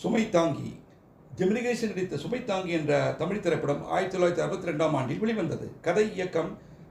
சுமை தாங்கி. ஜெமினி கணேசன் நடித்த சுமை தாங்கி என்ற தமிழ் திரைப்படம் 1962ஆம் ஆண்டில் வெளிவந்தது. கதை இயக்கம்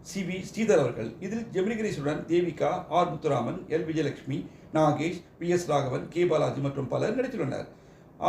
சி.வி. ஸ்ரீதர் அவர்கள். இதில் ஜெமினி கணேசனுடன் Devika, R. Muthuraman, L. Vijayalakshmi, Nagesh, P S. Raghavan, K. Balaji மற்றும் பலர் நடித்துள்ளனர்.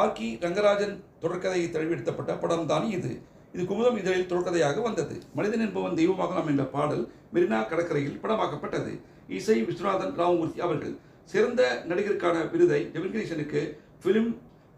ஆர்.கி. ரங்கராஜன் தொடர்கதையை தழுவிடுத்தப்பட்ட படம் தான் இது. இது குமுதம் இதழில் தொடர்கதையாக வந்தது. மனிதன் என்பவன் தெய்வமாகலாம் என்ற பாடல் மெரினா கடற்கரையில் படமாக்கப்பட்டது. இசை விஸ்வநாதன் ராமமூர்த்தி அவர்கள். சிறந்த நடிகருக்கான விருதை ஜெமினி கணேசனுக்கு ஃபிலிம்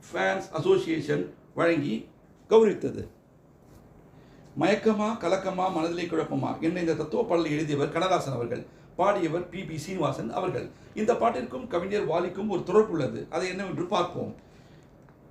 ஃபேன்ஸ் அசோசியேஷன் வழங்கி கௌரவித்தது. மயக்கமா கலக்கமா மனதிலே குழப்பமா என்ற இந்த தத்துவ பாடலை எழுதியவர் கண்ணதாசன் அவர்கள். பாடியவர் பி. சீனிவாசன் அவர்கள். இந்த பாட்டிற்கும் கவிஞர் வாலிக்கும் ஒரு தொடர்பு உள்ளது. அதை என்னவென்று பார்ப்போம்.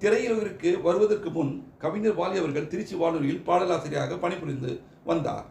திரையுலகிற்கு வருவதற்கு முன் கவிஞர் வாலி அவர்கள் திருச்சி வானொலியில் பாடலாசிரியராக பணிபுரிந்து வந்தார்.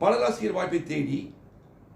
பாடலாசிரியர் வாய்ப்பை தேடி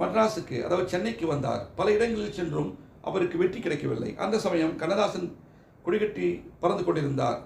மட்ராஸுக்கு, அதாவது சென்னைக்கு வந்தார். பல இடங்களில் சென்றும் அவருக்கு வெற்றி கிடைக்கவில்லை. அந்த சமயம் கண்ணதாசன் கொடிகட்டி பறந்து கொண்டிருந்தார்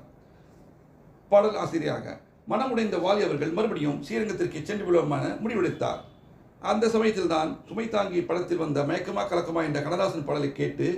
பாடல் ஆசிரியராக. மனமுடைந்த வாலி அவர்கள் மறுபடியும் ஸ்ரீரங்கத்திற்கு சென்று விடுவோமான முடிவெடுத்தார். அந்த சமயத்தில் தான் சுமை தாங்கி படத்தில் வந்த மயக்கமா கலக்கமா என்ற கண்ணதாசன் பாடலை கேட்டு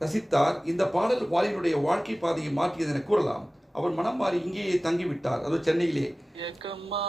ரசித்தார். இந்த பாடல் வாலியினுடைய வாழ்க்கை பாதையை மாற்றியது என கூறலாம். அவர் மனம் மாறி இங்கேயே தங்கிவிட்டார், அது சென்னையிலே. மயக்கமா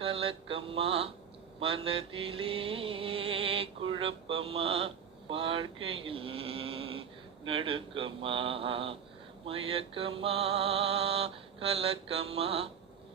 கலக்கமா மனதிலே குழப்பமா வாழ்க்கையில் நடுக்கமா மயக்கமா கலக்கமா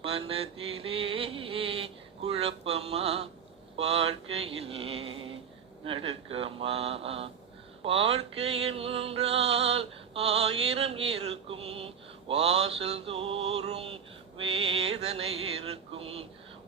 மனதிலே குழப்பமா வாழ்க்கையில் நடுக்கமா. வாழ்க்கை என்றால் 1000 இருக்கும், வாசல் தோறும் வேதனை இருக்கும்.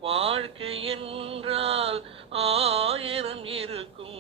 வாழ்க்கை என்றால் 1000 இருக்கும்,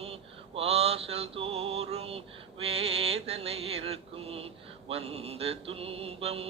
வாசல் தோறும் வேதனை இருக்கும். வந்த துன்பம்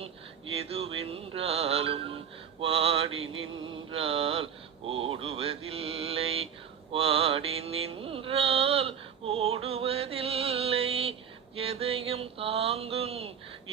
எதுவென்றாலும் வாடி நின்றால் ஓடுவதில்லை, வாடி நின்றால் ஓடுவதில்லை. எதையும் தாங்கும்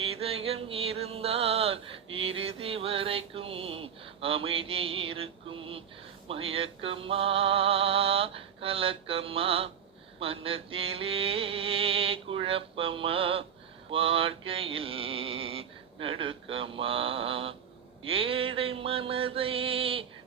இதயம் இருந்தால் இறுதி வரைக்கும் அமைதி இருக்கும். மயக்கமா கலக்கமா மனதிலே குழப்பமா வாழ்க்கையில் நடுக்கமா. ஏழை மனதை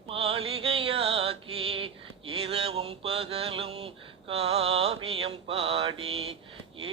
மாளிகையாக்கி இரவும் பகலும் காவியம் பாடி,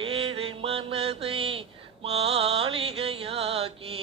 ஏழை மனதை மாளிகையாக்கி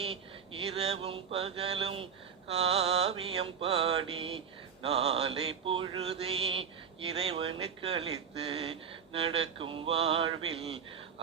இரவும் பகலும் காவியம் பாடி, நாளை பொழுதை இறைவனுக்கு அளித்து நடக்கும் வாழ்வில்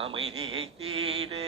அமைதியை தேடு,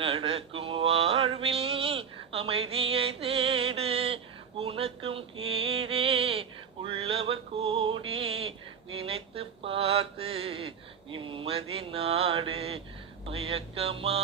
நடக்கும் வாழ்வில் அமைதியை தேடு. உனக்கும் கீழே உள்ளவர் கோடி, நினைத்து பார்த்து நிம்மதி நாடு. மயக்கமா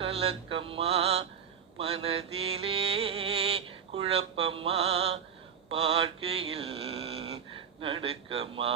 கலக்கமா மனதிலே குழப்பமா வாழ்க்கையில் நடுக்கமா.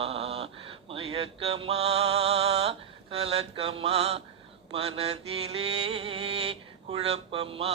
மயக்கமா கலக்கமா மனதிலே குழப்பமா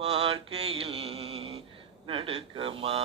வாழ்க்கையில் நடுக்கமா.